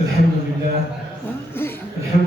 الحمد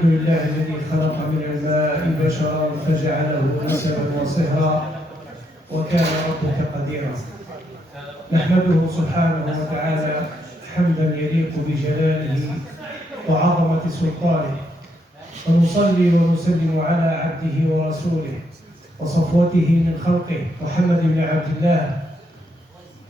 لله الذي خلق من الماء بشرا فجعله نسبا وصهرا وكان ربك قديرا. نحمده سبحانه وتعالى حمدا يليق بجلاله وعظمة سلطانه، ونصلي ونسلم على عبده ورسوله وصفوته من خلقه محمد بن عبد الله.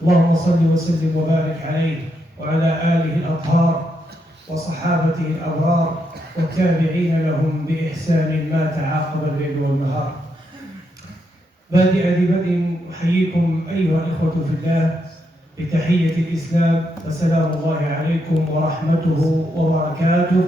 اللهم صل وسلم وبارك عليه وعلى آله الأطهار وصحابته الأبرار والتابعين لهم بإحسان ما تعاقب الليل والنهار. بادئ ببدء أحييكم أيها الإخوة في الله بتحية الإسلام، فسلام الله عليكم ورحمته وبركاته.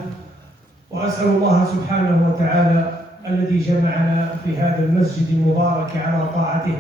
وأسأل الله سبحانه وتعالى الذي جمعنا في هذا المسجد المبارك على طاعته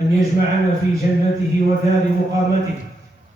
أن يجمعنا في جنته ودار مقامته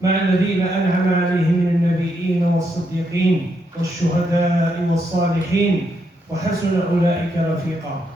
مع الذين أنعم عليهم من النبيين والصديقين والشهداء والصالحين وحسن أولئك رفيقا.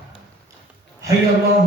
حيا الله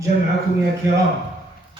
جمعكم يا كرام،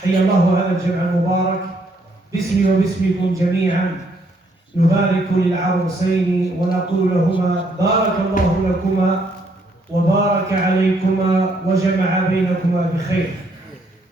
حيا الله هذا الجمع المبارك باسمي وباسمكم جميعا. نبارك للعروسين ونقول لهما بارك الله لكما وبارك عليكما وجمع بينكما بخير.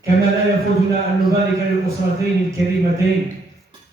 كما لا يفوتنا أن نبارك للأسرتين الكريمتين،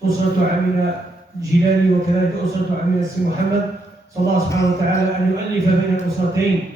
أسرة عمنا جلالي وكذلك أسرة عمنا السي محمد، صلى الله سبحانه وتعالى أن يؤلف بين الأسرتين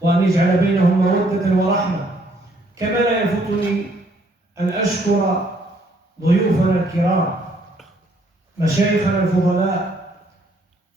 وأن يجعل بينهم مودة ورحمة. كما لا يفوتني أن أشكر ضيوفنا الكرام، مشايخنا الفضلاء،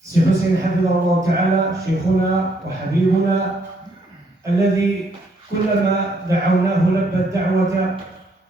السي حسين حفظه الله تعالى شيخنا وحبيبنا الذي كلما دعوناه لبى الدعوة،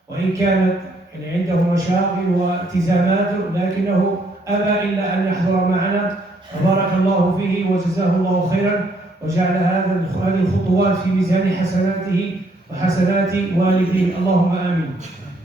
وإن كانت عنده مشاغل والتزامات لكنه أبى إلا أن يحضر معنا، فبارك الله فيه وجزاه الله خيرا وجعل هذه الخطوات في ميزان حسناته وحسنات والديه، اللهم آمين.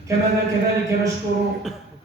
كذلك نشكر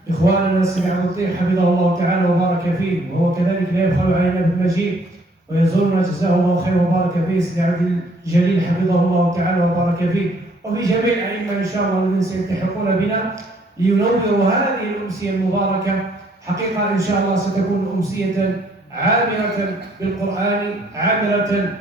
إخواننا السي عبد اللطيف حفظه الله تعالى وبارك فيه، وهو كذلك لا يبخل علينا بالمجيء ويزورنا، جزاه الله خير وبارك فيه. السي عبد الجليل حفظه الله تعالى وبارك فيه، وفي جميع الأئمة إن شاء الله الذين سيلتحقون بنا لينوروا هذه الأمسية المباركة. حقيقة إن شاء الله ستكون أمسية عامرة بالقرآن، عامرة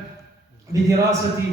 بدراسة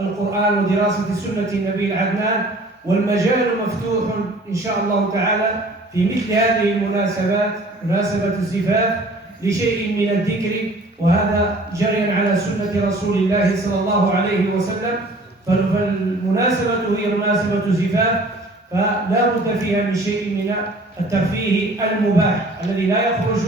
القرآن ودراسة سنة النبي العدنان، والمجال مفتوح إن شاء الله تعالى في مثل هذه المناسبات، مناسبة الزفاف، لشيء من الذكر، وهذا جريا على سنة رسول الله صلى الله عليه وسلم. فالمناسبة هي مناسبة زفاف، فلا بد فيها من شيء من الترفيه المباح الذي لا يخرج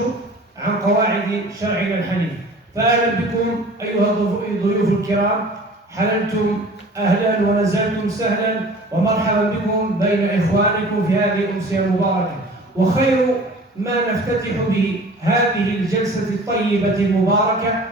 عن قواعد شرعنا الحنيف. فأهلا بكم أيها الضيوف الكرام، حللتم أهلا ونزلتم سهلا، ومرحبا بكم بين إخوانكم في هذه الأمسية المباركة. وخير ما نفتتح به هذه الجلسة الطيبة المباركة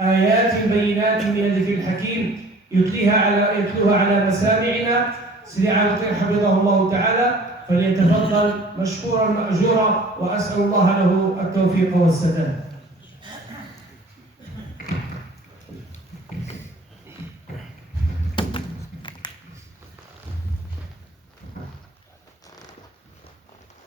آيات بينات من الذكر الحكيم يتلوها على مسامعنا سيدي عبد اللطيف حفظه الله تعالى، فليتفضل مشكورا مأجورا، وأسأل الله له التوفيق والسداد.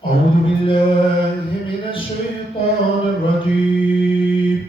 أعوذ بالله من الشيطان الرجيم.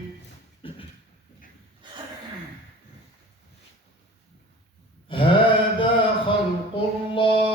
هذا خلق الله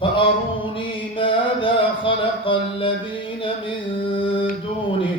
فأروني ماذا خلق الذين من دونه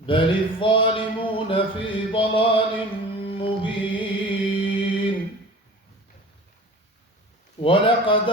بل الظالمون في ضلال مبين. ولقد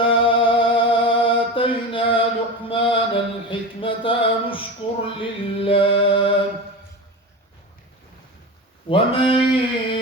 آتينا لقمان الحكمة أن اشكر لله ومن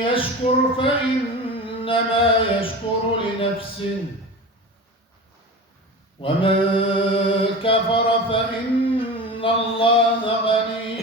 يشكر فإنما يشكر لنفسه ومن كفر فإن الله غني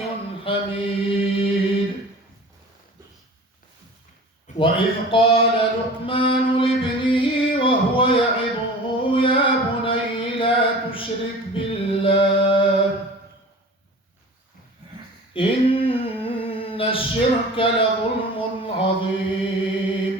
حميد. وإذ قال لقمان لابنه وهو يعظه يا بني لا تشرك بالله إن الشرك لظلم عظيم.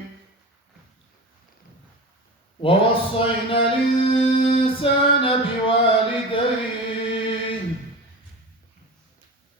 ووصينا الإنسان بوالديه والديه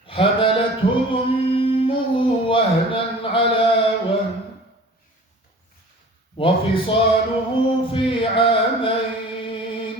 حملته أمه وهنا على وهن وفصاله في عامين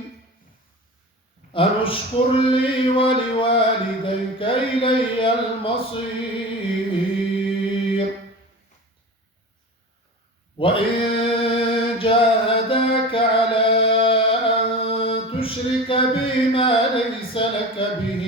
أن اشكر لي ولوالديك إلي المصير وإن جاهداك على أن تشرك بي ما ليس لك به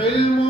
علم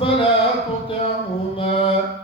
فلا تطعهما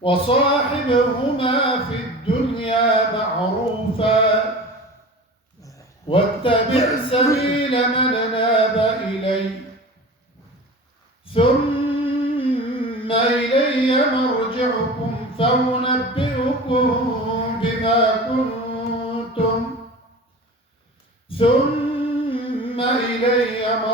وصاحبهما في الدنيا معروفا واتبع سبيل من أناب إلي ثم إلي مرجعكم فأنبئكم بما كنتم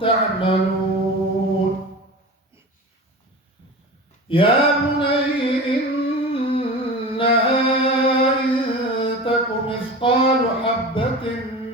تعملون يا بني إنها إن تك مثقال حبة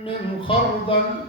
من خردل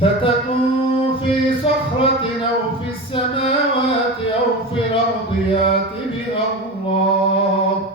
فتكن في صخرة أو في السماوات أو في الأرض يأت بها الله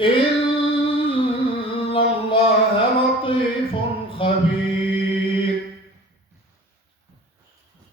إن الله لطيف خبير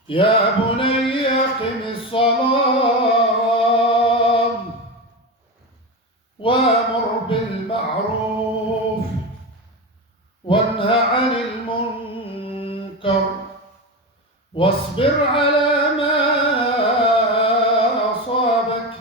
يا بني أقم الصلاة وأمر بالمعروف وانه عن المنكر واصبر على ما أصابك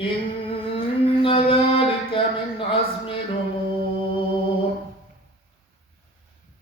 إن ذلك من عزم الأمور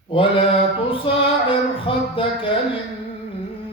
ولا تصاعر خدك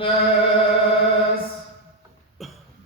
للناس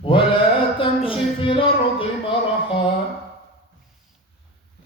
ولا تمش في الأرض مرحا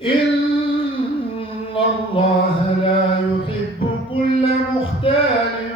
إن الله لا يحب كل مختال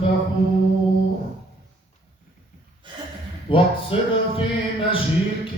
فخور واقصد في مشيك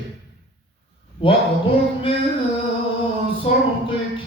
واغضض من صوتك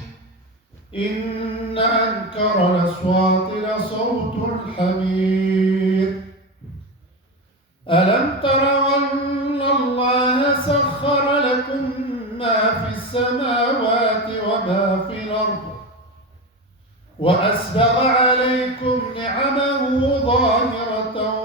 إن أنكر الأصوات لصوت الحمير ألم تروا أن الله سخر لكم ما في السماوات وما في الأرض وأسبغ عليكم نعمه ظاهرة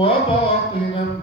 وباطنة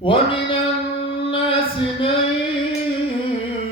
ومن الناس من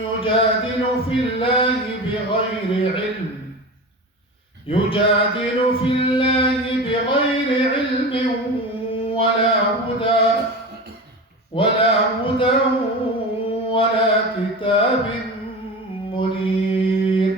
يجادل في الله بغير علم ولا هدى ولا كتاب منير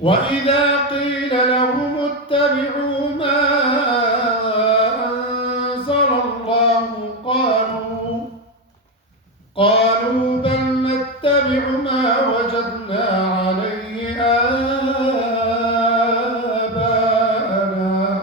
وإذا قيل لهم اتبعوا ما أنزل الله قالوا بل نتبع ما وجدنا عليه آباءنا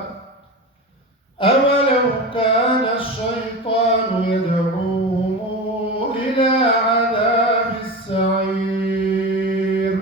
أولو كان الشيطان يدعوهم إلى عذاب السعير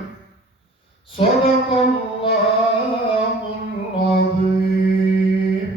صدق الله العظيم.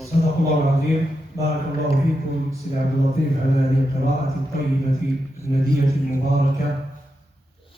صدق الله العظيم. بارك الله فيكم سيدي عبد اللطيف على هذه القراءة الطيبة الندية المباركة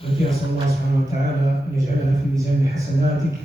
التي أسأل الله سبحانه وتعالى أن يجعلها في ميزان حسناتك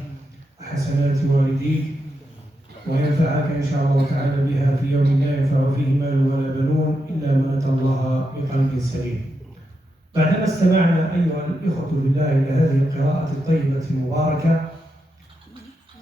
وحسنات والديك وينفعك إن شاء الله تعالى بها في يوم لا ينفع فيه مال ولا بنون إلا من أتى الله بقلب سليم. بعدما استمعنا أيها الإخوة بالله إلى هذه القراءة الطيبة المباركة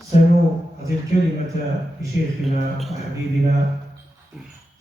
سنعطي الكلمة لشيخنا وحبيبنا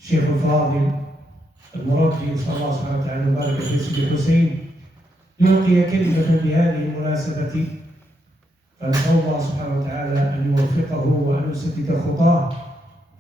الشيخ الفاضل المربي صلى الله سبحانه وتعالى وبارك في سيدي الحسين يلقي كلمة بهذه المناسبة فنسأل الله سبحانه وتعالى أن يوفقه وأن يسدد خطاه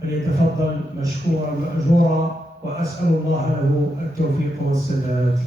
فليتفضل مشكورا مأجورا وأسأل الله له التوفيق والسداد.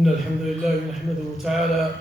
إن الحمد لله نحمده تعالى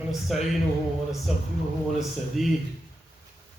ونستعينه ونستغفره ونستهديه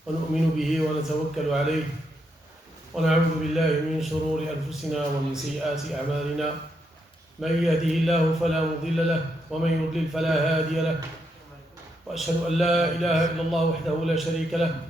ونؤمن به ونتوكل عليه ونعوذ بالله من شرور أنفسنا ومن سيئات أعمالنا من يهده الله فلا مضل له ومن يضلل فلا هادي له وأشهد أن لا إله إلا الله وحده لا شريك له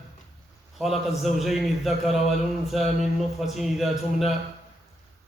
خلق الزوجين الذكر والأنثى من نطفة إذا تمنى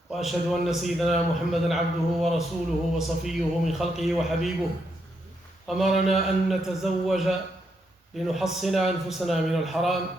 وأشهد أن سيدنا محمدًا عبده ورسوله وصفيه من خلقه وحبيبه أمرنا أن نتزوج لنحصن أنفسنا من الحرام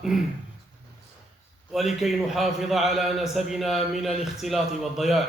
ولكي نحافظ على نسبنا من الاختلاط والضياع.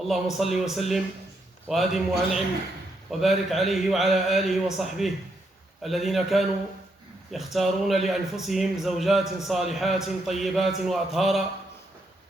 اللهم صل وسلم وأدم وأنعم وبارك عليه وعلى آله وصحبه الذين كانوا يختارون لأنفسهم زوجات صالحات طيبات وأطهارا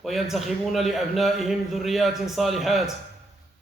وينتخبون لأبنائهم ذريات صالحات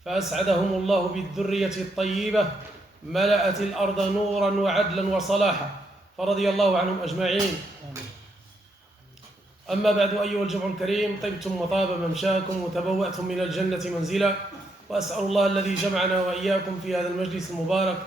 فأسعدهم الله بالذرية الطيبة ملأت الأرض نورا وعدلا وصلاحا فرضي الله عنهم أجمعين. أما بعد أيها الجمع الكريم طبتم وطاب ممشاكم وتبوأتم من الجنة منزلا وأسأل الله الذي جمعنا وإياكم في هذا المجلس المبارك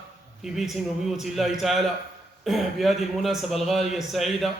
في بيت من بيوت الله تعالى بهذه المناسبة الغالية السعيدة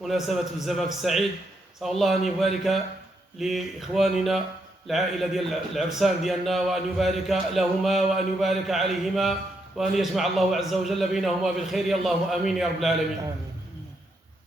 مناسبة الزفاف السعيد. أسأل الله أن يبارك لإخواننا العائلة ديال العرسان ديالنا وأن يبارك لهما وأن يبارك عليهما وأن يجمع الله عز وجل بينهما بالخير اللهم آمين يا رب العالمين.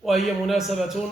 وهي مناسبة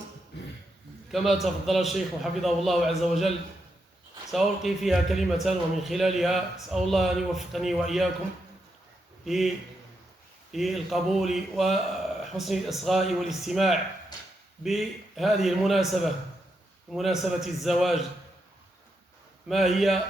كما تفضل الشيخ حفظه الله عز وجل سألقي فيها كلمة ومن خلالها أسأل الله أن يوفقني وإياكم للقبول وحسن الإصغاء والاستماع بهذه المناسبة مناسبة الزواج. ما هي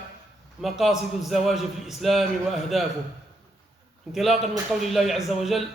مقاصد الزواج في الإسلام وأهدافه؟ انطلاقا من قول الله عز وجل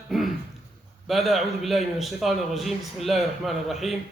بعد أعوذ بالله من الشيطان الرجيم بسم الله الرحمن الرحيم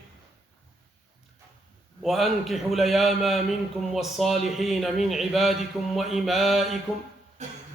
وأنكحوا الأيام منكم والصالحين من عبادكم وإمائكم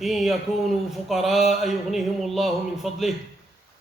إن يكونوا فقراء يغنيهم الله من فضله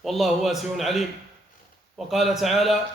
والله واسع عليم. وقال تعالى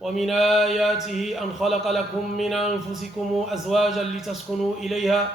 ومن آياته أن خلق لكم من أنفسكم أزواجا لتسكنوا إليها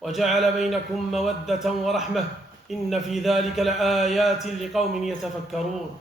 وجعل بينكم مودة ورحمة إن في ذلك لآيات لقوم يتفكرون.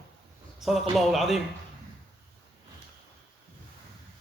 صدق الله العظيم.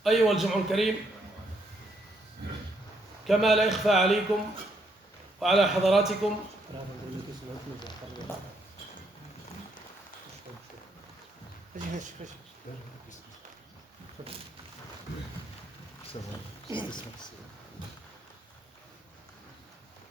أيها الجمع الكريم كما لا يخفى عليكم وعلى حضراتكم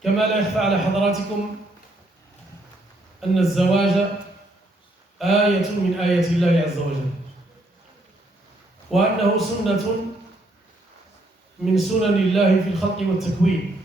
كما لا يخفى على حضراتكم أن الزواج آية من آيات الله عز وجل وأنه سنة من سنن الله في الخلق والتكوين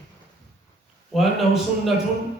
وأنه سنة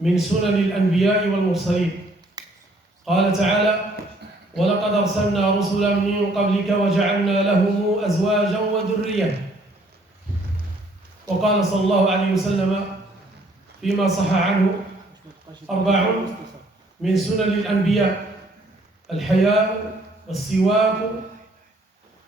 من سنن الأنبياء والمرسلين. قال تعالى ولقد أرسلنا رسلا من قبلك وجعلنا لهم أزواجا وذرية. وقال صلى الله عليه وسلم فيما صح عنه 4 من سنن الأنبياء الحياء والسواك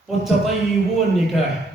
والتطيب والنكاح.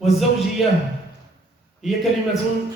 والزوجية هي كلمة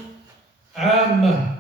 عامة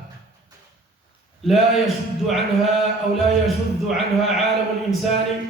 لا يشد عنها أو لا يشد عنها عالم الإنسان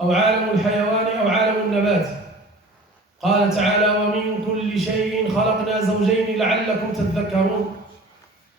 أو عالم الحيوان أو عالم النبات. قال تعالى ومن كل شيء خلقنا زوجين لعلكم تذكرون.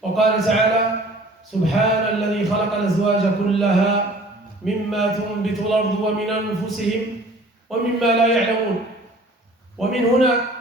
وقال تعالى سبحان الذي خلق الأزواج كلها مما تنبت الأرض ومن أنفسهم ومما لا يعلمون. ومن هنا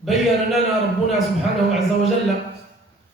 بين لنا ربنا سبحانه عز وجل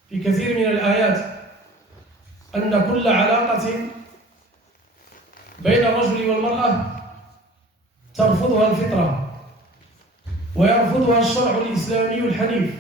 في كثير من الآيات أن كل علاقة بين الرجل والمرأة ترفضها الفطرة ويرفضها الشرع الإسلامي الحنيف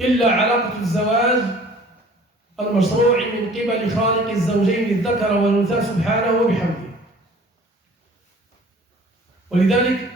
إلا علاقة الزواج المشروع من قبل خالق الزوجين الذكر والأنثى سبحانه وبحمده. ولذلك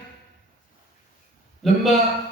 لما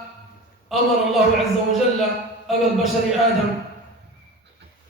أمر الله عز وجل أبا البشر آدم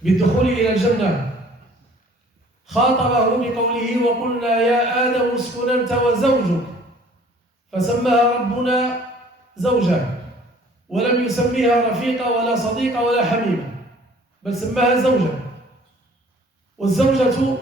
بالدخول إلى الجنة خاطبه بقوله وقلنا يا آدم اسكن أنت وزوجك فسماها ربنا زوجا ولم يسميها رفيقة ولا صديقة ولا حميمة، بل سماها زوجة. والزوجة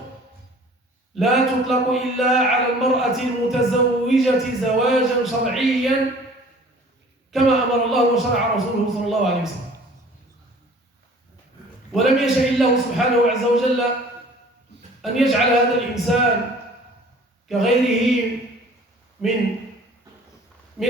لا تطلق إلا على المرأة المتزوجة زواجا شرعيا كما أمر الله وشرع رسوله صلى الله عليه وسلم. ولم يشأ الله سبحانه عز وجل أن يجعل هذا الإنسان كغيره من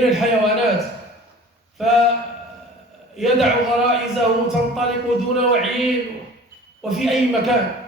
الحيوانات فيدع غرائزه تنطلق دون وعي وفي أي مكان،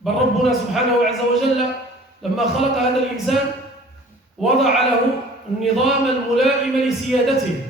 بل ربنا سبحانه عز وجل لما خلق هذا الإنسان وضع له النظام الملائم لسيادته،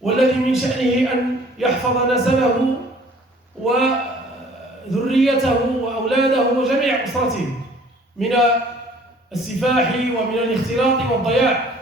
والذي من شأنه أن يحفظ نسبه وذريته وأولاده وجميع أسرته من السفاح ومن الاختلاط والضياع،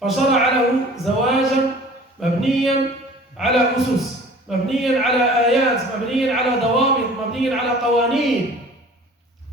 فشرع له زواجا مبنيا على أسس، مبنيا على آيات، مبنيا على ضوابط، مبنيا على قوانين.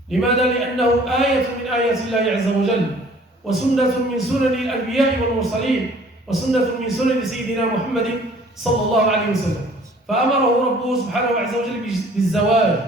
لماذا؟ لأنه آية من آيات الله عز وجل، وسنة من سنن الأنبياء والمرسلين، وسنة من سنن سيدنا محمد صلى الله عليه وسلم. فأمره ربه سبحانه عز وجل بالزواج،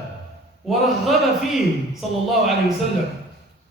ورغب فيه صلى الله عليه وسلم،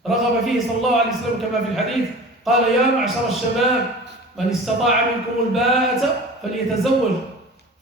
رغب فيه صلى الله عليه وسلم كما في الحديث قال: يا معشر الشباب من استطاع منكم الباءة فليتزوج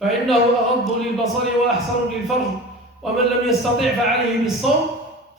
فإنه أغض للبصر وأحسن للفرج، ومن لم يستطع فعليه بالصوم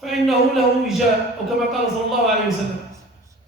فإنه له وجاء، أو كما قال صلى الله عليه وسلم.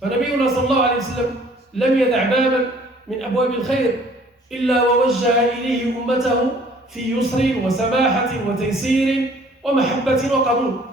فنبينا صلى الله عليه وسلم لم يدع بابا من أبواب الخير إلا ووجه إليه أمته في يسر وسماحة وتيسير ومحبة وقبول.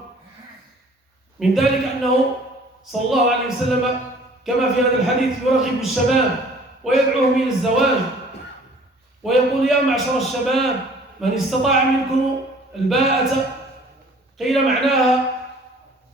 من ذلك أنه صلى الله عليه وسلم كما في هذا الحديث يرغب الشباب ويدعوهم إلى الزواج، ويقول: يا معشر الشباب من استطاع منكم الباءة. قيل معناها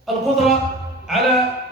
القدرة على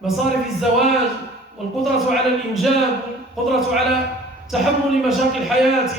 مصارف الزواج، والقدرة على الإنجاب، والقدرة على تحمل مشاق الحياة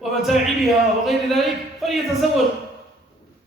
ومتاعبها وغير ذلك، فليتزوج،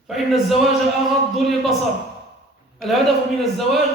فإن الزواج أغض للبصر. الهدف من الزواج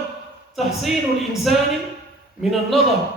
تحصين الإنسان من النظر،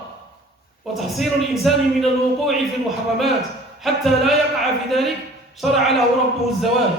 وتحصين الإنسان من الوقوع في المحرمات حتى لا يقع في ذلك. شرع له ربه الزواج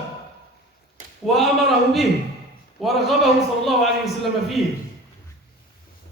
وأمره به ورغبه صلى الله عليه وسلم فيه،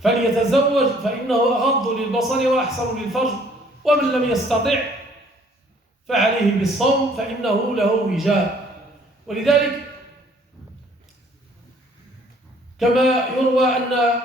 فليتزوج فإنه أغض للبصر وأحسن للفرج، ومن لم يستطع فعليه بالصوم فإنه له وجاء. ولذلك كما يروى أن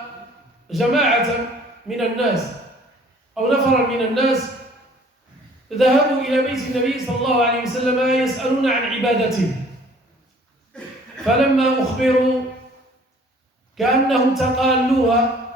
جماعة من الناس أو نفرا من الناس ذهبوا إلى بيت النبي صلى الله عليه وسلم يسألون عن عبادته، فلما أخبروا كأنهم تقالوها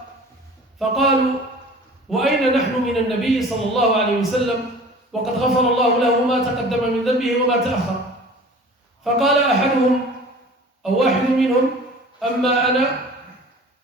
فقالوا: وأين نحن من النبي صلى الله عليه وسلم وقد غفر الله له ما تقدم من ذنبه وما تأخر؟ فقال أحدهم أو واحد منهم: أما أنا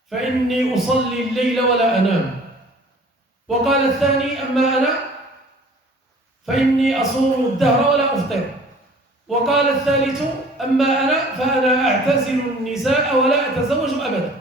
فإني أصلي الليل ولا أنام. وقال الثاني: أما أنا فإني أصوم الدهر ولا أفطر. وقال الثالث: أما أنا فأنا أعتزل النساء ولا أتزوج أبدا.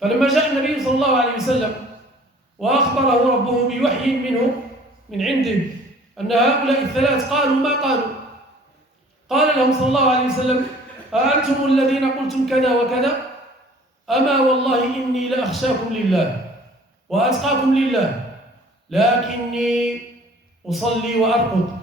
فلما جاء النبي صلى الله عليه وسلم وأخبره ربه بوحي منه من عنده أن هؤلاء الثلاث قالوا ما قالوا، قال لهم صلى الله عليه وسلم: أأنتم الذين قلتم كذا وكذا؟ أما والله إني لأخشاكم لله وأتقاكم لله، لكني أصلي وأرقد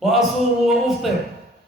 وأصوم وأفطر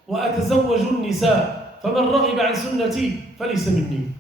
وأتزوج النساء، فمن رغب عن سنتي فليس مني.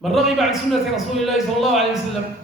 من رغب عن سنة رسول الله صلى الله عليه وسلم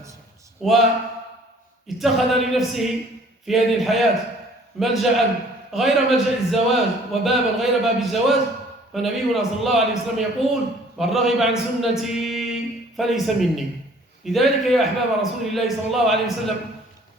واتخذ لنفسه في هذه الحياة ملجأ غير ملجأ الزواج وبابا غير باب الزواج، فنبينا صلى الله عليه وسلم يقول: من رغب عن سنتي فليس مني. لذلك يا أحباب رسول الله صلى الله عليه وسلم،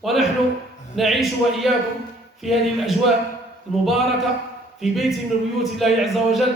ونحن نعيش وإياكم في هذه الأجواء المباركة في بيت من بيوت الله عز وجل،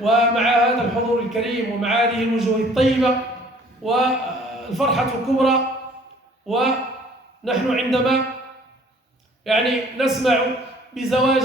ومع هذا الحضور الكريم ومع هذه الوجوه الطيبة والفرحة الكبرى، ونحن عندما نسمع بزواج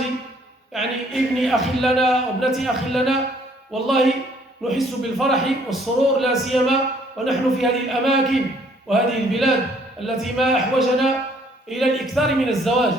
ابن أخ لنا وابنة أخ لنا، والله نحس بالفرح والسرور، لا سيما ونحن في هذه الأماكن وهذه البلاد التي ما أحوجنا إلى الإكثار من الزواج.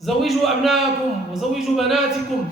زوجوا أبناءكم وزوجوا بناتكم،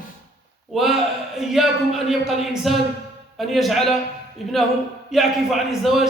وإياكم أن يبقى الإنسان أن يجعل ابنه يعكف عن الزواج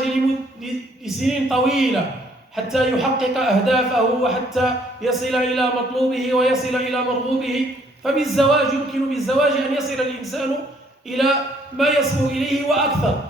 لسنين طويلة حتى يحقق أهدافه وحتى يصل إلى مطلوبه ويصل إلى مرغوبه. فبالزواج يمكن بالزواج أن يصل الإنسان إلى ما يصبو إليه وأكثر.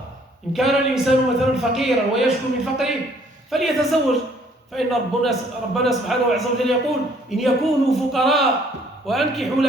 إن كان الإنسان مثلا فقيرا ويشكو من فقره فليتزوج، فإن ربنا سبحانه وتعالى يقول: إن يكونوا فقراء وأنكحوا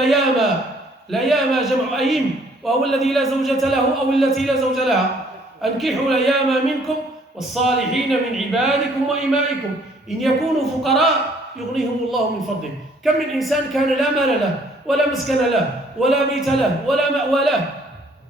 الأيام جمع أيم، وهو الذي لا زوجة له أو التي لا زوج لها. أنكحوا الأيام منكم والصالحين من عبادكم وإمائكم إن يكونوا فقراء يغنيهم الله من فضله. كم من إنسان كان لا مال له ولا مسكن له ولا بيت له ولا مأوى له،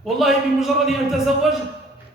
والله بمجرد أن تزوج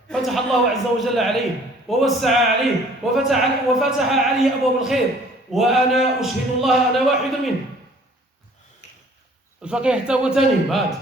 فتح الله عز وجل عليه ووسع عليه وفتح عليه أبواب الخير. وأنا أشهد الله أنا واحد منه. الفقيه حتى هو ثاني مات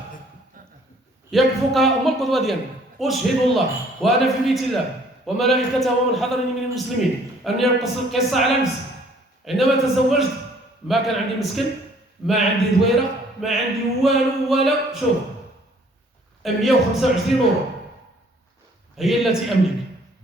يكفك أم القدوة ديالنا. أشهد الله وأنا في بيت الله وملائكته ومن حضرني من المسلمين أن ينقص القصة على نفسي. عندما تزوجت ما كان عندي مسكن، ما عندي دويرة، ما عندي والو ولا شوف 125 يورو هي التي أملك.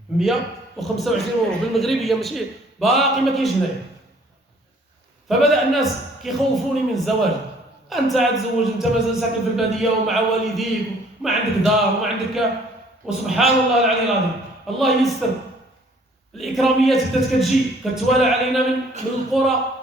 125 يورو بالمغربية ماشي باقي ما كاينش هنايا. فبدأ الناس كيخوفوني من الزواج. أنت تزوج أنت مازال ساكن في البادية ومع والديك وما عندك دار وما عندك، وسبحان الله العلي العظيم الله يستر. الإكراميات بدات كتجي كتوالى علينا من القرى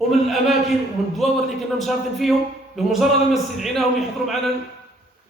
ومن الأماكن ومن الدواور اللي كنا مشاركين فيهم. بمجرد ما استدعيناهم يحضروا معنا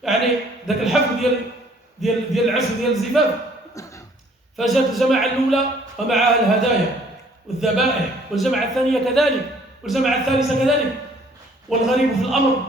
يعني ذاك الحفل ديال العشر ديال الزفاف، فجات الجماعة الأولى ومعها الهدايا والذبائح، والجماعة الثانية كذلك، والجماعة الثالثة كذلك. والغريب في الأمر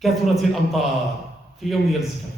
كثرت الأمطار في يوم ديال الزفاف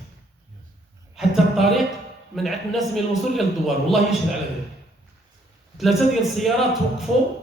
حتى الطريق منعت الناس من الوصول إلى الدوار. والله يشهد على ذلك. 3 ديال السيارات توقفوا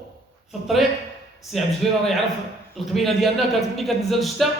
في الطريق. السي عبد الجليل راه يعرف القبيله ديالنا كانت ملي كتنزل الشتاء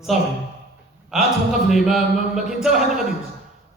صافي عاد توقفنا ما كاين حتى واحد غادي يدوز.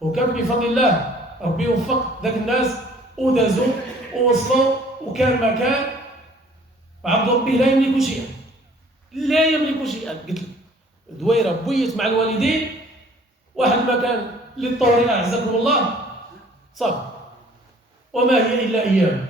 وكان بفضل الله ربي يوفق ذاك الناس ودازوا ووصلوا وكان مكان وعبد ربي لا يملك شيئا، لا يملك شيئا. قلت دويره بويت مع الوالدين واحد المكان للطهر اعزكم الله صافي. وما هي الا ايام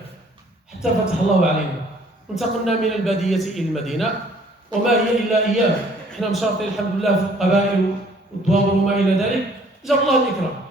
حتى فتح الله علينا انتقلنا من الباديه الى المدينه. وما هي الا ايام احنا مشارطين الحمد لله في القبائل والدواور وما الى ذلك. جاب الله الاكرام،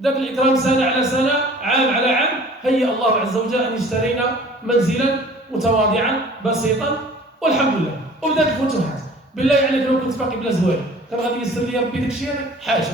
ذاك الاكرام سنه على سنه عام على عام هيأ الله عز وجل ان اشترينا منزلا متواضعا بسيطا والحمد لله. وبدات الفتوحات. بالله عليك لو كنت باقي بلا زواج كان غادي يسر لي ربي داك الشيء حاشا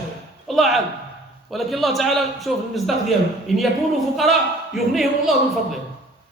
الله اعلم. ولكن الله تعالى شوف المصداق ديالو ان يكونوا فقراء يغنيهم الله من فضله.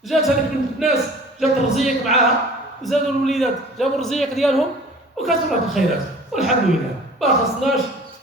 جات هذيك الناس جات الرزيق معاها زادوا الوليدات جابوا الرزيق ديالهم وكثرت الخيرات والحمد لله. ما خصناش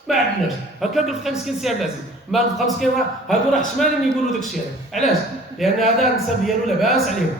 ما عندناش هكا بالفقه مسكين السي عبد العزيز ما الفقه مسكين هادو راه حشمانين يقولوا داك الشيء. علاش؟ لان هذا النسب ديالو لاباس عليهم.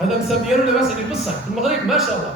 هذا النسب ديالو لاباس عليه بصح في المغرب ما شاء الله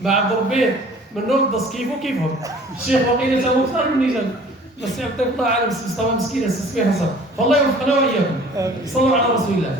ما عبد ربي من نور الدص كيفو كيفهم. الشيخ وقيل تا هو اكثر مني جاب بس يعطي الله على مستوى مسكين السي حسن. فالله يوفقنا واياكم. صلوا على رسول الله.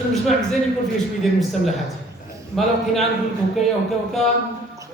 المجمع مزيان يكون فيه شويه ديال المستملحات. ما لو بقينا نقول لكم هكايا وهكا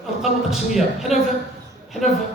نقلطق شويه. حنا في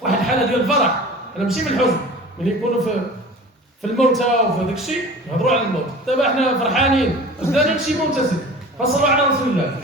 واحد الحاله ديال الفرح. انا ماشي في الحزن ملي يكونوا في الموتى وفي هذاك الشيء نهضروا على الموت. دابا احنا فرحانين بدانا نمشي موتى فصلوا على رسول الله.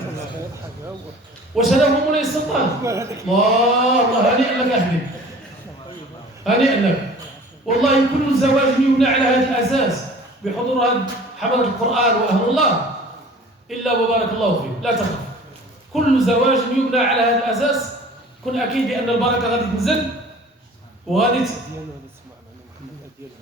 واش هذا هو مولاي السلطان؟ الله هنيئا لك احمد هنيئا لك. والله كل زواج يبنى على هذا الاساس بحضور هذا حملة القرآن واهل الله الا وبارك الله فيه. لا تخف. كل زواج يبنى على هذا الاساس كن اكيد بان البركه غادي تنزل وغادي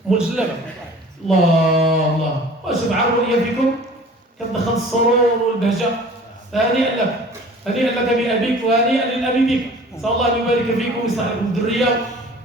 مجلبه. الله وشوف عربيه فيكم كتدخل السرور والبهجه. هنيئا لك هنيئا لك بابيك وهنيئا للاب بك. نسال الله ان يبارك فيكم ويصلح لكم الذريه.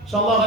ان شاء الله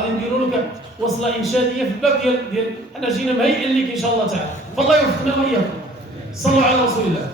غادي نديروا لك وصله انشاديه في الباب ديال حنا جينا مهيئين لك ان شاء الله تعالى. فالله يوفقنا واياكم. صلوا على رسول الله.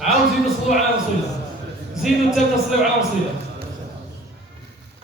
عاوزين صلوا على رسول الله. زيدوا تصلوا على رسول الله.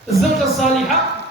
الزوجه الصالحه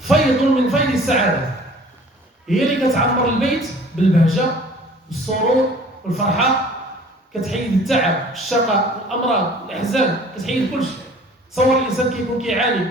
فيض من فيض السعاده، هي اللي كتعمر البيت بالبهجه السرور والفرحة، كتحيد التعب، الشقاء، الأمراض، الأحزان، كتحيد كل شيء. تصور الإنسان كيكون كيعاني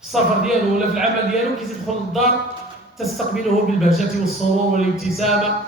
في السفر ديالو ولا في العمل ديالو، كيدخل للدار تستقبله بالبهجة والسرور والابتسامة.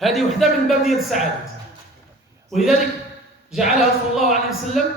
هذه وحدة من باب ديال السعادة. ولذلك جعلها صلى الله عليه وسلم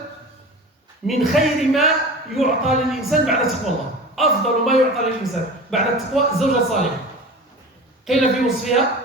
من خير ما يعطى للإنسان بعد تقوى الله. أفضل ما يعطى للإنسان بعد التقوى الزوجة الصالحة. قيل في وصفها: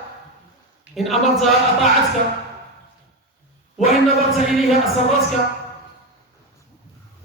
إن أمرتها أطاعتك، وإن نظرت إليها أسرتك،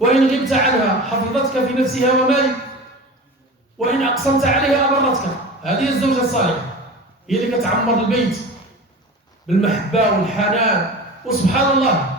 وإن غبت عنها حفظتك في نفسها ومالك، وإن أقسمت عليها أبرتك. هذه الزوجة الصالحة، هي اللي كتعمر البيت بالمحبة والحنان. وسبحان الله،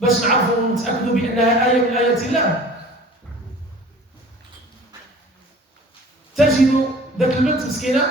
باش نعرفوا ونتأكدوا بأنها آية من آيات الله، تجد ذاك البنت مسكينة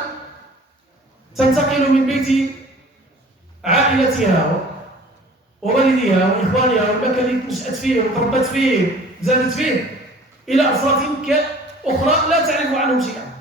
تنتقل من بيت عائلتها ووالدها وإخوانها والمكان اللي نشأت فيه وتربت فيه زادت فيه إلى أسرة أخرى لا تعرف عنهم شيئا،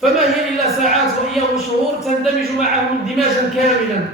فما هي إلا ساعات وأيام وشهور تندمج معهم اندماجا كاملا،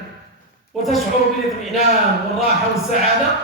وتشعر بالاطمئنان والراحة والسعادة،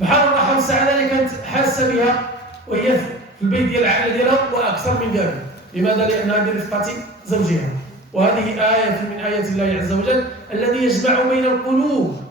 بحال الراحة والسعادة اللي كانت حاسة بها وهي في البيت ديال العائلة ديالها وأكثر من ذلك. لماذا؟ لأنها برفقة زوجها. وهذه آية من آيات الله عز وجل الذي يجمع بين القلوب،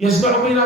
يجمع بين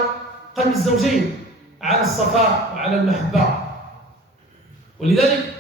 قلب الزوجين على الصفاء وعلى المحبة. ولذلك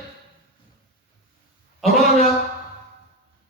أمرنا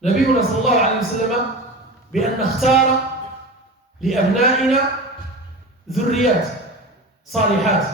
نبينا صلى الله عليه وسلم بأن نختار لأبنائنا ذريات صالحات.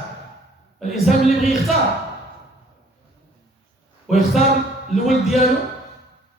الإنسان اللي يبغي يختار ويختار الولد ديالو،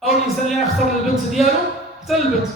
أو الإنسان اللي يختار البنت ديالو، حتى البنت.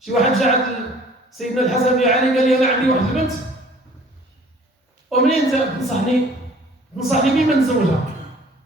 شي واحد جاء عند سيدنا الحسن بن علي قال لي: أنا عندي واحد البنت، ومنين تنصحني بمن نزوجها؟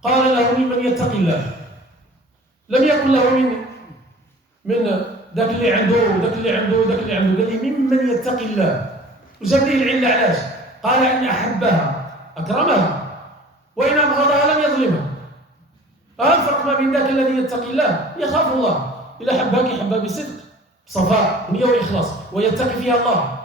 قال له: ممن يتقي الله. لم يقل له من ذاك اللي عنده وذاك اللي عنده وذاك اللي عنده، قال لي: ممن يتقي الله. وجاب لي العله علاش؟ قال: إن أحبها أكرمها، وإن أبغضها لم يظلمها. هذا الفرق ما بين ذاك الذي يتقي الله يخاف الله، إذا حبها يحبها بصدق بصفاء نية وإخلاص ويتقي فيها الله،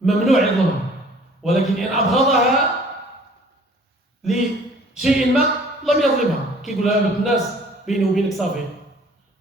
ممنوع يظلمها. ولكن إن أبغضها لشيء ما لم يظلمها، كيقول لها بنت الناس بيني وبينك صافي.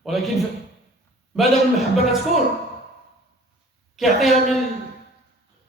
ولكن ما دام المحبة كتكون كيعطيها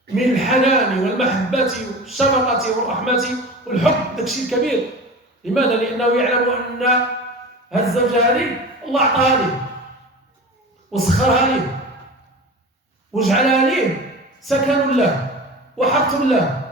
من الحنان والمحبة والشفقة والرحمة والحب، داكشي الكبير. لماذا؟ لأنه يعلم أن هذه الزوجة هذه الله أعطاها ليه وسخرها ليه وجعلها ليه سكن له وحق له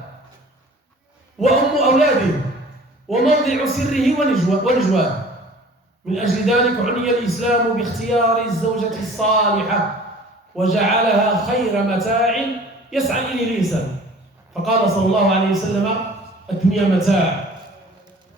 وأم أولاده وموضع سره ونجواه. من أجل ذلك عني الإسلام باختيار الزوجة الصالحة، وجعلها خير متاع يسعى إليه الإنسان. فقال صلى الله عليه وسلم: الدنيا متاع،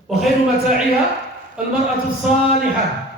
وخير متاعها المرأة الصالحة.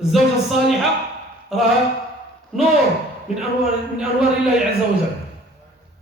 الزوجة الصالحة راها نور من أنوار الله عز وجل.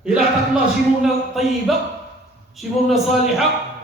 إذا أعطاك الله شي مؤمنة طيبة، شي مؤمنة صالحة،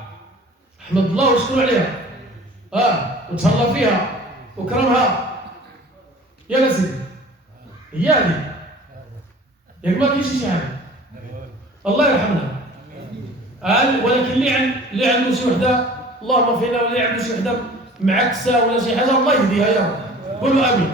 احمد الله واشكر عليها، وتهلا فيها وكرمها. يا سيدي، هي هذه، ياك ما كاينش شي حاجة، الله يرحمنا. ولكن اللي عنده شي وحده، اللهم فينا، واللي عنده شي وحده معكسه ولا شي حاجه، الله يهديها يا رب. قولوا امين.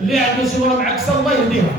اللي عنده شي مرة معكسه الله يهديها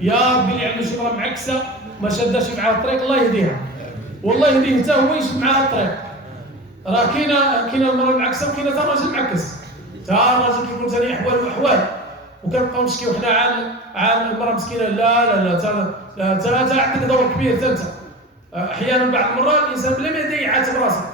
يا ربي. اللي عنده شي مرة معكسه ما شاداش معها الطريق، الله يهديها، والله يهديه حتى هو يشد معها الطريق. راه كاينه المرأة المعكسه وكاينه حتى الراجل المعكس. حتى الراجل كيكون ثاني احوال واحوال، وكنبقاو نشكيو حنا عن المرأة مسكينه. لا انت عندك دور كبير حتى انت. احيانا بعض المرات الانسان بلا ما يدي يعاتب راسه.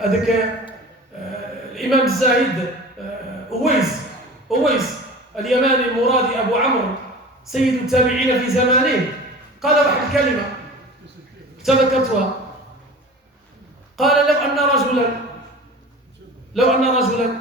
هذاك الامام الزاهد اويس اليماني المرادي ابو عمرو سيد التابعين في زمانه، قال واحد الكلمه تذكرتها. قال: لو ان رجلا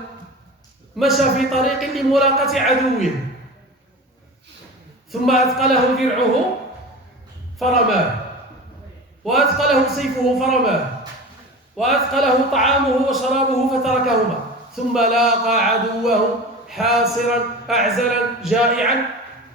مشى في طريق لملاقاة عدوه، ثم أثقله درعه فرماه، وأثقله سيفه فرماه، وأثقله طعامه وشرابه فتركهما، ثم لاقى عدوه حاصرا أعزلا جائعا،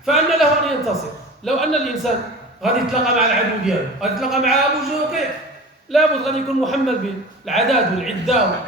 فأن له أن ينتصر. لو أن الإنسان غادي يتلاقى مع العدو ديالو، غادي يتلاقى مع أبو جوكي، لابد غادي يكون محمل بالعداد والعدة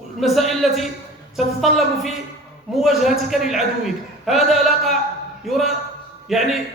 والمسائل التي تتطلب في مواجهتك للعدوك. هذا لقى يرى يعني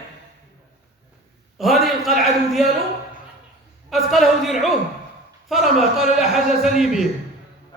غادي يلقى العدو ديالو أثقله درعه فرمى قال لا حاجة لي به،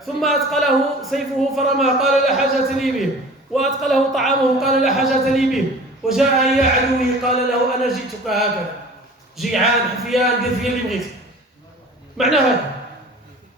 ثم أثقله سيفه فرمى قال لا حاجة لي به، وأثقله طعامه قال لا حاجة لي به، وجاء إلى عدوه قال له أنا جئتك هكذا جيعان حفيان دير فيا اللي بغيت. معنى هذا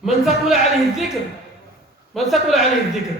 من ثقل عليه الذكر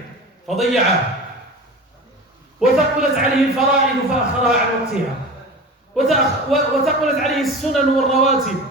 فضيعه، وثقلت عليه الفرائض فأخرها عن وقتها، وثقلت عليه السنن والرواتب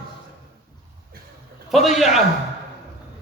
فضيعه،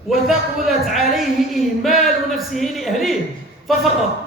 وثقلت عليه إهمال نفسه لأهله ففرط،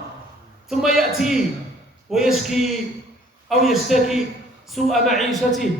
ثم يأتي ويشكي أو يشتكي سوء معيشته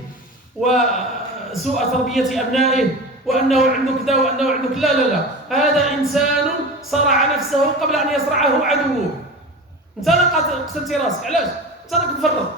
وسوء تربية أبنائه، وأنه عنده كذا وأنه عنده لا لا لا، هذا إنسان صرع نفسه قبل أن يصرعه عدوه. أنت لا قتلتي راسك، علاش؟ أنت راك مفرط.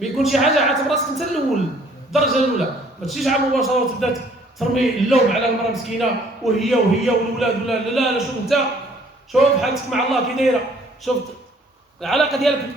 بيكون شي حاجة عاتب راسك أنت الأول، الدرجة الأولى، ما تمشيش على مباشرة وتبدا ترمي اللوم على المرأة مسكينة وهي والأولاد ولا لا لا. شوف أنت، شوف حالتك مع الله كي دايرة، شوف العلاقة ديالك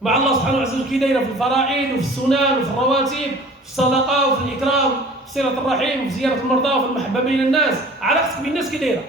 مع الله سبحانه وتعالى كي دايرة في الفرائض وفي السنن وفي الرواتب في الصدقة وفي الإكرام في صلة الرحم وفي زيارة المرضى وفي المحبة بين الناس. علاقتك بالناس كي دايرة،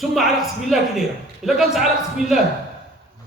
ثم علاقتك بالله كي دايرة. إذا كانت علاقتك بالله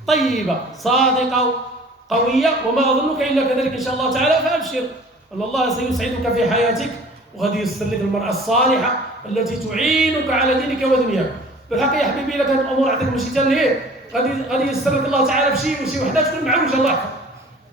طيبة صادقة قوية، وما أظنك إلا كذلك إن شاء الله تعالى، فأبشر أن الله سيسعدك في حياتك، وغادي ييسر لك المرأة الصالحة التي تعينك على دينك ودنياك. بالحق يا حبيبي إلا كانت الأمور عندك ماشي حتى لهيه، غادي ييسر لك الله تعالى بشي وحده تكون معوجة. الله يحفظك،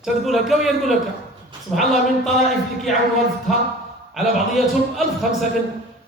تقول هكا وهي تقول هكا. سبحان الله، من الطرائف اللي كيعاونوا الفقهاء على بعضياتهم الفقهاء مساكن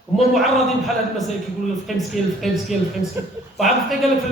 هما معرضين بحال هاد المسائل، كيقولوا الفقيه مسكين الفقيه مسكين الفقيه مسكين. واحد الفقيه قال لك في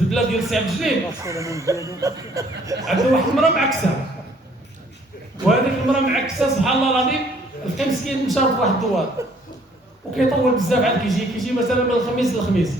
البلاد ديال السي عبد الجليل عنده واحد المراه معكسه، وهذيك المراه معكسه سبحان الله العظيم الفقيه مسكين مشى لواحد الدوار وكيطول بزاف عاد كيجي مثلا من الخميس للخميس.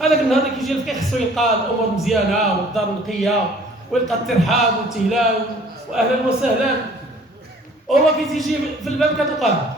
هذاك النهار اللي كيجي الفقيه خصو يلقى الامور مزيانه والدار نقيه ويلقى الترحاب والتهلال واهلا وسهلا. هو كيجي في الباب كتلقاه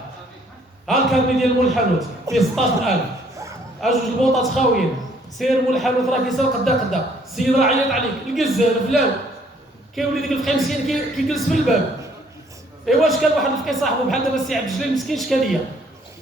ها الكارني ديال مول الحانوت فيه 16000 جوج البوطات خاويين، سير مول الحانوت راه كيسرق قدا السيد راه عيط عليك الكزار فلاو. كيولي ديك الفقيه مسكين كيجلس في الباب. ايوا شكال واحد الفقيه صاحبه بحال دابا السي عبد الجليل مسكين شكاليه،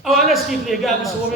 او انا شكيت ليه كاع باش هو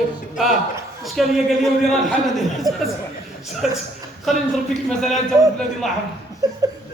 شكاليه قال لي ودي راه الحاله ديال خليني نضرب فيك المثل انت ولادي الله يحفظك.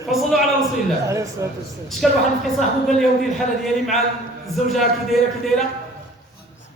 فصلوا على رسول الله عليه الصلاه والسلام. شكال واحد الفقيه صاحبه قال لي ودي الحاله ديالي مع الزوجه كي دايره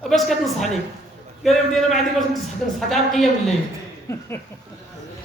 باش كتنصحني. قال لي ودي انا ما عندي باش نصحك على قيام الليل.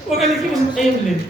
وقال لي كيفاش نقيم الليل؟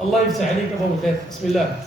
الله يفتح عليك ابو الخير، بسم الله.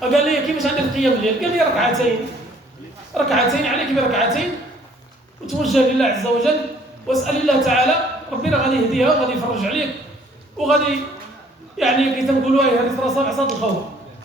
قال لي كيفاش عندي القيام الليل؟ قال لي ركعتين عليك بركعتين وتوجه لله عز وجل واسال الله تعالى، ربي راه غادي يهديها وغادي يفرج عليك وغادي يعني كي تنقولوا هذه راسها عصا الخوف.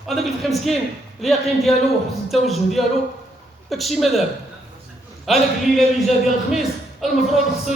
هذاك الفقيه مسكين اليقين ديالو وحسن التوجه ديالو داكشي ماذاب. هذاك الليله اللي جا ديال الخميس المفروض خصو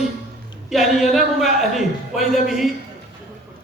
يعني ينام مع اهله، واذا به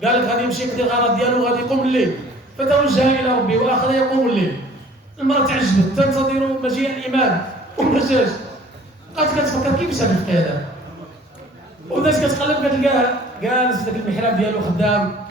قال لك غادي يمشي يقضي الغرض ديالو وغادي يقوم الليل، فتوجه الى ربي واخذ يقوم الليل. المراه تعجبت تنتظر مجيء الامام وما جاش، بقات كتفكر كيفاش هذا الفقيه هذا، وبدات كتقلب كتلقاه جالس في ذاك المحراب ديالو خدام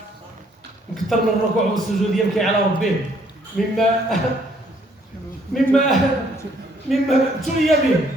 مكثر من الركوع والسجود يبكي على ربه مما ابتلي به.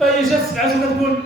فهي جات سمعته كتقول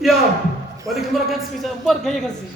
يا رب، وهذيك المراه كانت سميتها برك هي كتسمي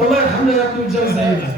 الله يرحمنا يا ربي ويتجاوز علينا.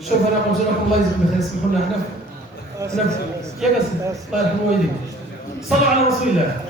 شوف انا قلت لكم الله يجزيكم بخير، اسمحوا لنا حنا يا قاسم الله يرحمه والديك. صلوا على رسول الله.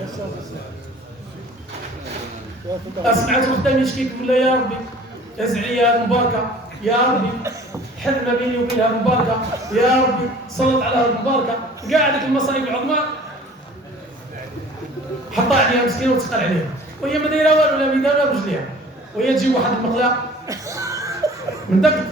سمعته خدام يشكي يقول يا ربي ازعلي هذه المباركه، يا ربي حل ما بيني وبين هذه المباركه، يا ربي سلط على هذه المباركه. كاع هذيك المصايب العظمى حطها عليها مسكينه وتثقل عليها، وهي ما دايره والو لا بيدها ولا برجليها، وهي تجيب واحد المقله من داك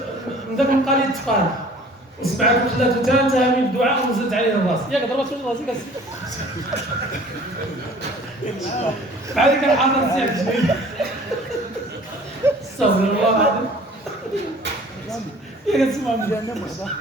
المقاليد الثقال وسمعت وخلاتو تا انتهى من الدعاء ونزلت عليه الراس ياك ضربت في راسي بس بعد كان حاضر سيف استغفر الله العظيم يا تسمع من جهنم وحده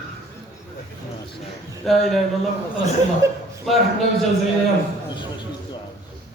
لا اله الا الله محمد رسول الله الله يرحمنا ويجازي علينا يا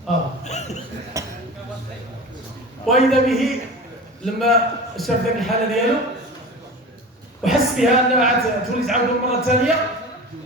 رب واذا به لما شاف ذاك الحاله ديالو وحس بها انها عاد تولي تعاود المره الثانيه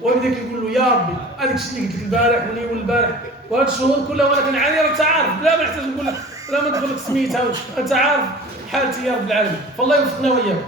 وبدا كيقول له يا ربي هذاك الشيء اللي قلت لك البارح واللي يقول البارح وهاد الشهور كلها وانا كنعاني راه انت عارف لا ما نحتاج نقول لك لا ما نقول لك سميتها انت عارف حالتي يا رب العالمين فالله يوفقنا واياكم.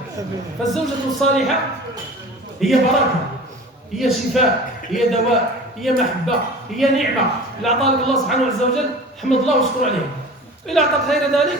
فالزوجه الصالحه هي بركه هي شفاء هي دواء هي محبه هي نعمه اللي اعطاك الله سبحانه عز وجل احمد الله واشكر عليه. إلا أعطاك غير ذلك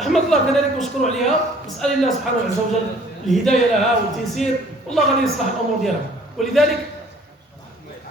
أحمد الله كذلك واشكر عليها نسأل الله سبحانه عز وجل الهداية لها والتيسير والله غادي يصلح الأمور ديالها. ولذلك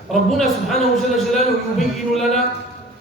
ربنا سبحانه جل جلاله يبين لنا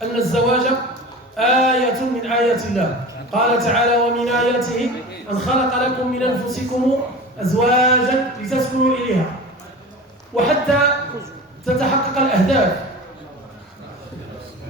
أن الزواج آية من آيات الله. قال تعالى ومن آياته أن خلق لكم من أنفسكم أزواجا لتسكنوا إليها وحتى تتحقق الأهداف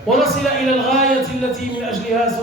ونصل إلى الغاية التي من أجلها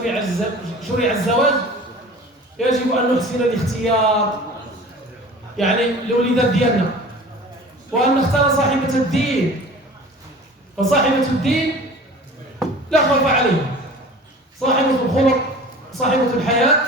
شرع الزواج. يجب أن نحسن الاختيار يعني الوليدات ديالنا وأن نختار صاحبة الدين. فصاحبة الدين لا خوف عليها صاحبة الخلق صاحبة الحياة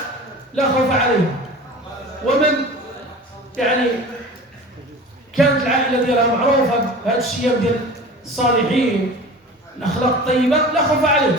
لا خوف عليها. ومن يعني كانت العائلة ديالها معروفة بهذا الشيء ديال الصالحين الأخلاق الطيبة لا خوف عليه.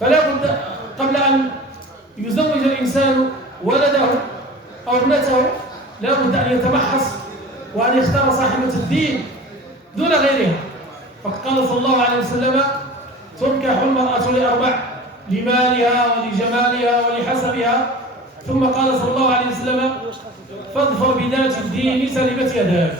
فلا بد قبل أن يزوج الإنسان ولده أو ابنته لا بد أن يتمحص وأن يختار صاحبة الدين دون غيرها. فقد قال صلى الله عليه وسلم تنكح المرأة لأربع لمالها ولجمالها ولحسبها ثم قال صلى الله عليه وسلم فاظفر بذات الدين سلبت يداك.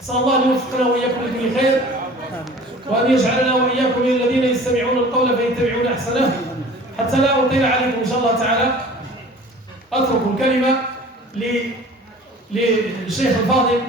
نسأل الله أن يوفقنا وإياكم لكل خير وأن يجعلنا وإياكم من الذين يستمعون القول فيتبعون أحسنه. حتى لا أطيل عليكم إن شاء الله تعالى أترك الكلمة للشيخ الفاضل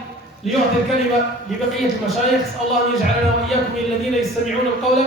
ليعطي الكلمة لبقية المشايخ. أسأل الله أن يجعلنا وإياكم من الذين يستمعون القول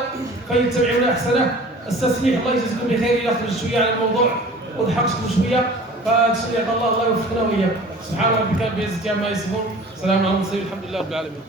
فيتبعون أحسنه. استسمح الله يجزيكم بخير يخرج شوية على الموضوع وضحكتكم شوية فتشريع الله يوفقنا وإياكم. سبحان ربك رب العزة عما يصفون سلام على المرسلين الحمد لله رب العالمين.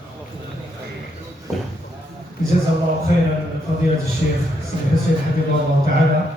جزا الله خيرا فضيلة الشيخ سيد حسين حفظه الله تعالى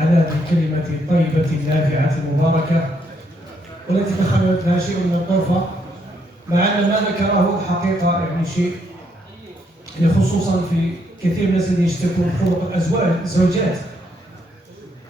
على هذه الكلمة الطيبة النافعة المباركة والتي تخللت لها شيء من الطرفة مع أن ما ذكره حقيقة يعني شيء خصوصا في كثير من الناس الذين يشتكون خلق الزوجات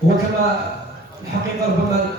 وكما الحقيقة ربما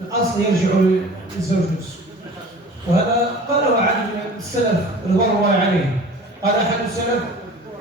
الأصل يرجع للزوج نفسه. وهذا قاله عدد من السلف رضوان الله عليهم. قال أحد السلف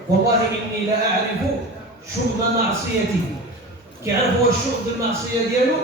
والله إني لا أعرف شغل معصيتي كيعرف هو الشغل المعصية ديالو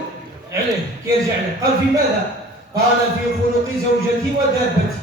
عليه كيرجع له. قال في ماذا؟ قال في خلق زوجتي ودابتي.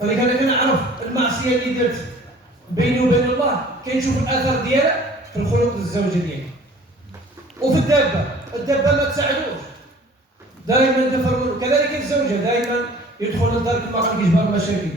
فلذلك أنا أعرف المعصية اللي درت بيني وبين الله كنشوف الأثر ديالها في الخلق الزوجة ديالي وفي الدابة ما تساعدوش دائما تفرمون. كذلك الزوجة دائما يدخل الدار كما قال كيجبر مشاكل.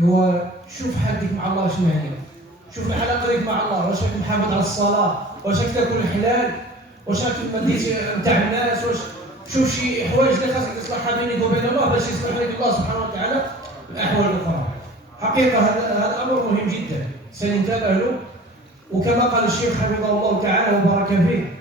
هو شوف حالتك مع الله شنو هي شوف علاقتك مع الله واش راك محافظ على الصلاة واش راك تاكل الحلال واش راك ما ديرش نتاع الناس واش شوف شي حوايج اللي خاصك تصلحها بينك وبين الله باش يصلح لك الله سبحانه وتعالى الأحوال الأخرى. حقيقة هذا أمر مهم جدا سننتبه له. وكما قال الشيخ حفظه الله تعالى وبارك فيه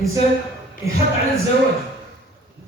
إنسان يحط على الزواج.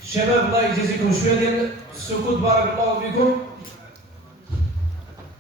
الشباب الله يجازيكم شوية ديال السكوت بارك الله فيكم.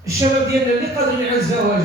الشباب ديالنا اللي قادرين على الزواج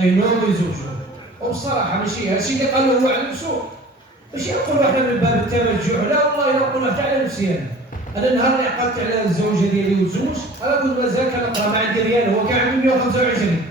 أي نوع يزوجوا وبصراحة ماشي هادشي اللي قالوا هو على نفسه ماشي نقولوا احنا من باب التمجع لا والله نقولوا حتى على نفسي أنا النهار اللي عقدت على الزوجة ديالي والزوج أنا كنت مازال كنقرا ما عندي ريال هو كان عندي 125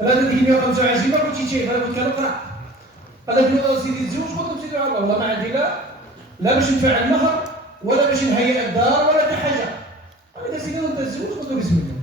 أنا ديك 125 ما كنتش شايف أنا كنت كنقرا أنا كنت سيدي الزوج قلت سيدي الله والله ما عندي لا باش ندفع المهر ولا باش نهيئ الدار ولا حتى حاجة. أنا سيدي أنت الزوج قلت له بسم الله.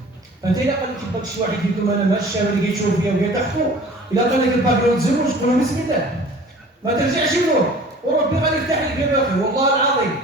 فانت الا قال لك باك شي واحد فيكم انا ما الشاب اللي كيتشوف فيا وكيضحكوا الا قال لك الباك تزوج قول له بسم الله ما ترجعش له وربي غادي يفتح لك باقي والله العظيم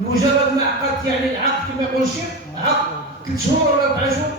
مجرد ما عقدت يعني العقد كما يقول الشيخ عقد 3 شهور ولا 4 شهور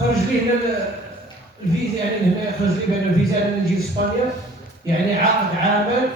خرج لي هنا الفيزا، يعني هنا خرج لي بان الفيزا انا نجي لاسبانيا، يعني عقد عامل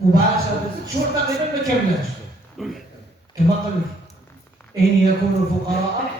مباشره 6 شهور تقريبا ما كملناش. كما قلت اين يكون الفقراء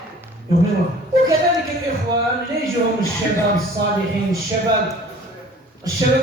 يغنون. وكذلك الاخوان اللي يجوهم الشباب الصالحين، الشباب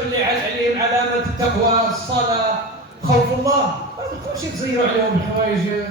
اللي عليهم علامه التقوى، الصلاه، خوف الله، ما تقولش تزيروا عليهم بالحوايج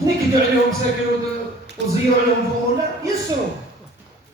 تنكدوا عليهم مساكن وتزيروا عليهم فوق، لا يسروا.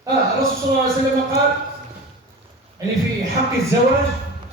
الرسول صلى الله عليه وسلم قال يعني في حق الزواج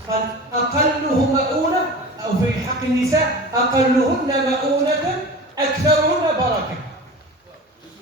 قال اقله مؤونه، او في حق النساء اقلهن مؤونه اكثرهن بركه.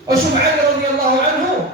وشوف علي رضي الله عنه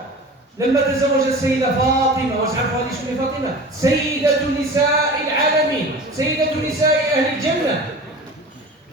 لما تزوج السيده فاطمه، واش عرفوا هذه شنو فاطمه؟ سيده نساء العالمين، سيده نساء اهل الجنه.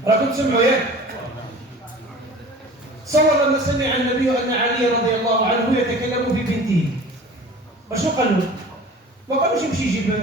راكم تسمعوا ياك؟ صور لما سمع النبي ان علي رضي الله عنه يتكلم في بنته، شنو قال له؟ ما قالوش يمشي يجيب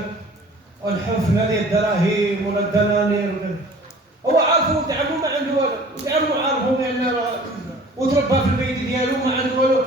الحفن هذه الدراهم ولا الدنانير، هو عارفه ولد عمو ما عنده والو، ولد عمو عارفه بان وتربى في البيت ديالو ما عنده والو.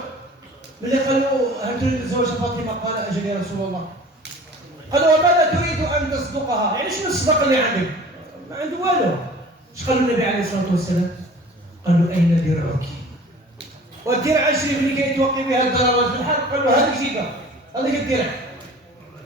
ملي قال له هل تريد الزواج فاطمه؟ قال اجل يا رسول الله. قال له وماذا تريد ان تصدقها؟ يعني شنو الصدق اللي عندك؟ ما عنده والو. اش قال النبي عليه الصلاه والسلام؟ قال له اين درعك؟ والدرع الشريف اللي كيتوقي بها الضربات في الحرب، قال له هذه جيبه، هذه الدرع.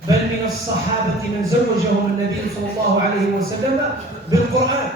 بل من الصحابه من زوجهم النبي صلى الله عليه وسلم بالقران.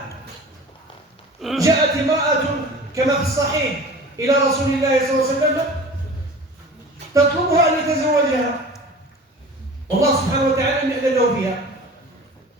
جاءت امراه كما في الصحيح الى رسول الله صلى الله عليه وسلم تطلبها ان يتزوجها، والله سبحانه وتعالى لم يأذن له فيها.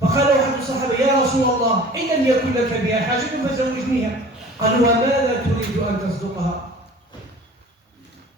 فقال له احد الصحابه يا رسول الله ان لم يكن لك بها حاجه فزوجنيها. قال وماذا تريد ان تصدقها؟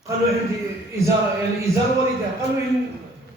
قالوا عندي ازار، يعني ازار ورداء. قالوا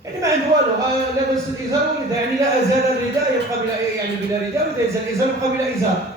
يعني ما عنده والو، لابس الازار والرداء، يعني لا ازال الرداء يبقى بلا، يعني بلا رداء، ولا يزال الازار يبقى بلا ازار.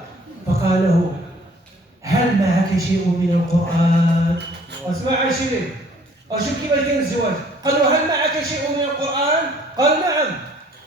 فقال له هل معك شيء من القران؟ اسمع شيء، اشوف كيف كان الزواج. قال له هل معك شيء من القران؟ قال نعم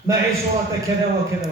معي سوره كذا وكذا وكذا.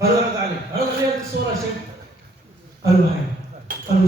قال عرض عليه، عرض عليه هذه السوره شيء. قال له هاي، قال له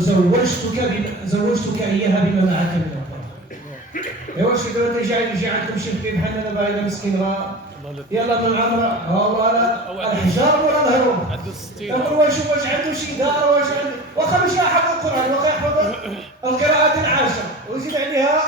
زوجتك اياها بما معك من القران. ايوا شي دابا يجي عندكم شي خفيف بحال انا باغي مسكين راه يلا من العمره والله لا الحجار ولا ظهرهم. عنده 60. نقول واش عنده شي دار، واش عنده واخا ماشي يحفظ القران، واخا يحفظ القراءات العاشره ويزيد عليها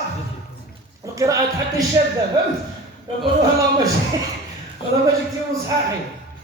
القراءات حتى الشاذه، فهمت؟ نقولوا الله ماشي كثير صحاحي.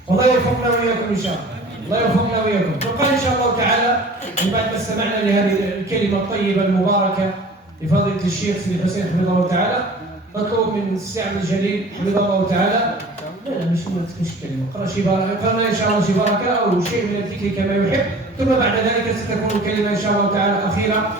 والله يوفقنا وياكم ان شاء الله، الله يوفقنا وياكم. نبقى ان شاء الله تعالى من بعد ما استمعنا لهذه الكلمه الطيبه المباركه لفضيلة الشيخ سيدي حسين حفظه الله تعالى، نطلب من السعد الجليل حفظه الله تعالى لا مش كلمة، قرأ إن شاء الله شي بركة أو شيء من الذكر كما يحب، ثم بعد ذلك ستكون الكلمة إن شاء الله تعالى أخيرة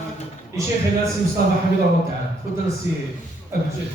لشيخنا السي مصطفى حفظه الله تعالى. تفضل السي أبو زيد.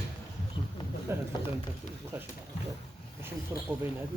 باش نفرقوا بين هذه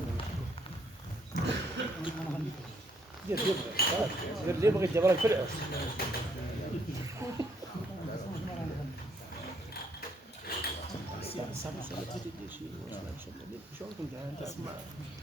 دير اللي بغيت دابا راك في العرس.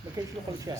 ما كاينش يقول فيها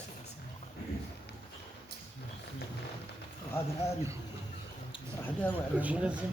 هذا عالي راح داوي على ملزم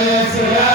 عريس يا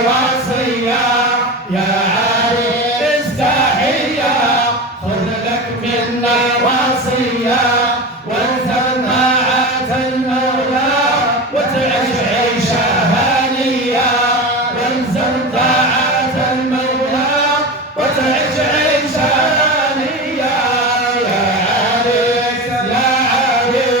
عريس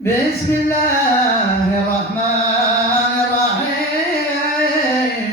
بسم الله الرحمن الرحيم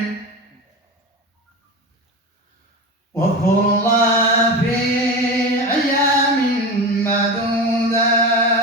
واذكروا الله في أيام معدودات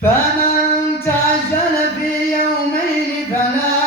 فمن تعجل في يومين فلا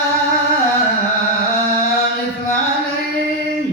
إثم عليه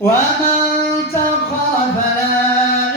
ومن تأخر فلا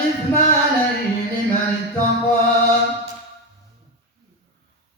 إثم عليه لمن اتقى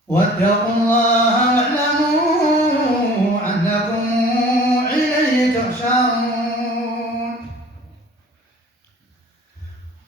واتقوا الله واعلموا أنكم إليه تحشرون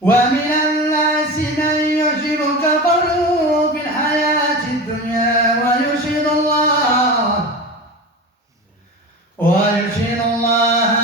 ومن الناس من يعجبك قوله في الحياة الدنيا ويشهد الله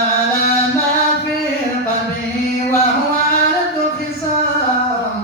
على ما في قلبه وهو ألد الخصام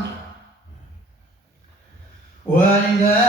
وإذا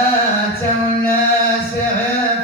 أتوا الناس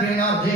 في الأرض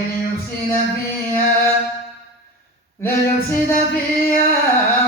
ليفسد فيها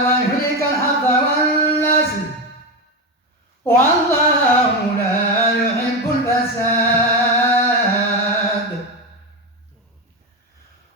ويهلك الحرث والنسل والله لا يحب الفساد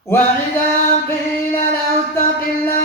وإذا قيل له اتق الله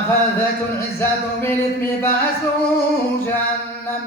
أخذته العزة بالإثم فحسبه جهنم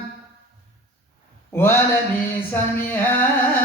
ولبئس المهاد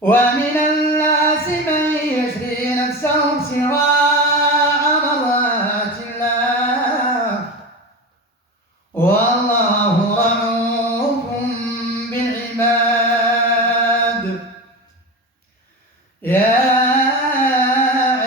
ومن الناس من يشري نفسه ابتغاء مرضات الله والله رؤوف بالعباد يا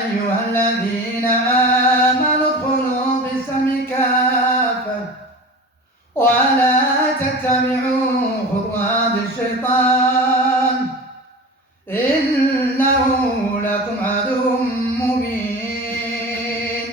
أيها الذين آمنوا ادخلوا في السلم كافة ولا تتبعوا خطوات الشيطان إنه لكم عدو مبين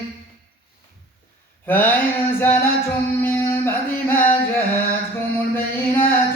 فإن زلتم من بعد ما جاءتكم البينات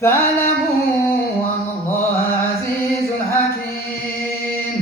فاعلموا أن الله عزيز حكيم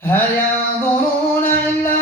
هل ينظرون إلا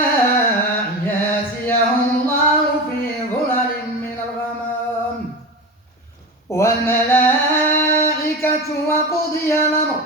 أن يأتيهم الله في ظلل من الغمام والملائكة وقضي الأمر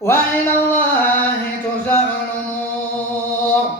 وإلى الله ترجع الأمور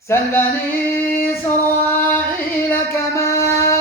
سل بني إسرائيل كما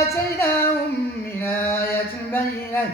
آتيناهم من آية بينة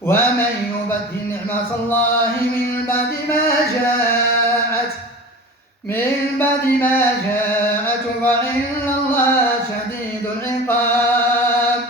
ومن يبدل نعمة الله من بعد ما جاءت فإن الله شديد العقاب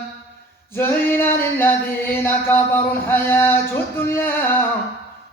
زين للذين كفروا الحياة الدنيا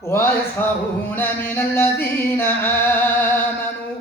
ويسخرون من الذين آمنوا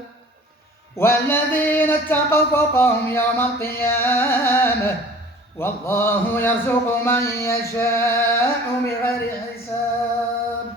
والذين اتقوا فوقهم يوم القيامة والله يرزق من يشاء بغير حساب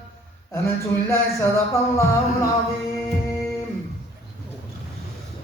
آمنت بالله صدق الله العظيم.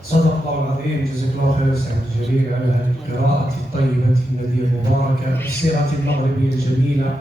صدق الله العظيم. جزاك الله خير سعد الجليل على هذه القراءة الطيبة النبية المباركة بالسيرة المغربية الجميلة.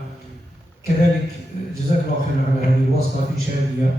كذلك جزاك الله خير على هذه الوصفة الإنشادية،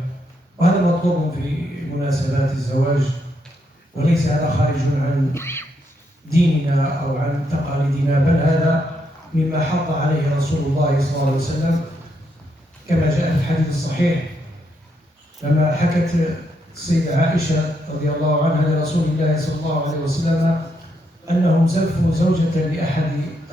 وهذا مطلوب في مناسبات الزواج، وليس هذا خارج عن ديننا أو عن تقاليدنا، بل هذا مما حض عليه رسول الله صلى الله عليه وسلم كما جاء في الحديث الصحيح لما حكت السيدة عائشة رضي الله عنها لرسول الله صلى الله عليه وسلم أنهم زفوا زوجة لأحد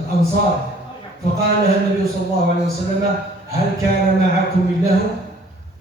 الأنصار، فقال لها النبي صلى الله عليه وسلم: هل كان معكم اللهو؟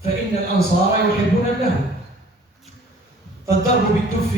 فإن الأنصار يحبون اللهو. فالضرب بالدف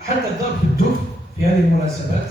حتى الضرب بالدف في هذه المناسبات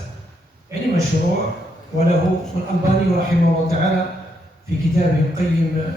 يعني مشروع، وله الألباني رحمه الله تعالى في كتابه القيم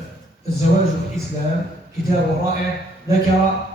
الزواج في الإسلام كتاب رائع ذكر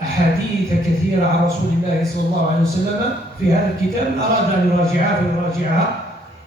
أحاديث كثيرة عن رسول الله صلى الله عليه وسلم في هذا الكتاب، من أراد أن يراجعها فيراجعها.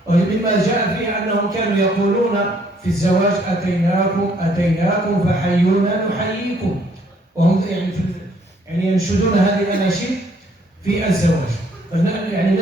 ومما جاء فيها أنهم كانوا يقولون في الزواج: أتيناكم فحيونا نحييكم، وهم يعني ينشدون هذه الأناشيد في الزواج. يعني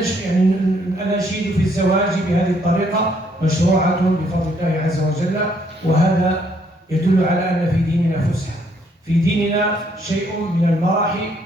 الأناشيد في الزواج بهذه الطريقة مشروعة بفضل الله عز وجل، وهذا يدل على أن في ديننا فسحة، في ديننا شيء من المراح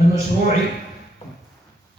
المشروع،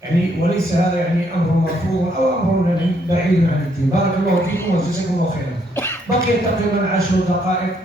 يعني وليس هذا يعني أمر مرفوض أو أمر يعني بعيد عن الدين. بارك الله فيكم وجزاكم الله خيرا. بقي تقريبا 10 دقائق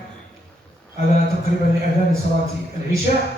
على تقريبا لأذان صلاة العشاء،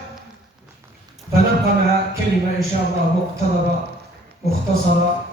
فنبقى مع كلمة إن شاء الله مقتضبة مختصرة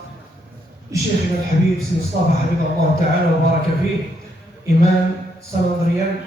لشيخنا الحبيب سي مصطفى حفظه الله تعالى وبارك فيه، إمام صلندريان،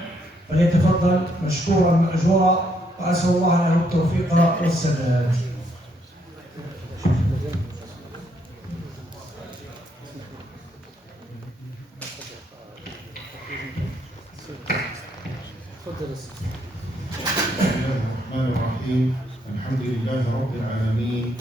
فليتفضل مشكورا مأجورا، وأسأل الله له التوفيق والسداد. بسم الله الرحمن الرحيم. الحمد لله رب العالمين،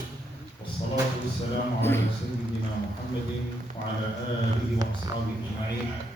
والصلاة والسلام على سيدنا محمد وعلى آله وأصحابه أجمعين.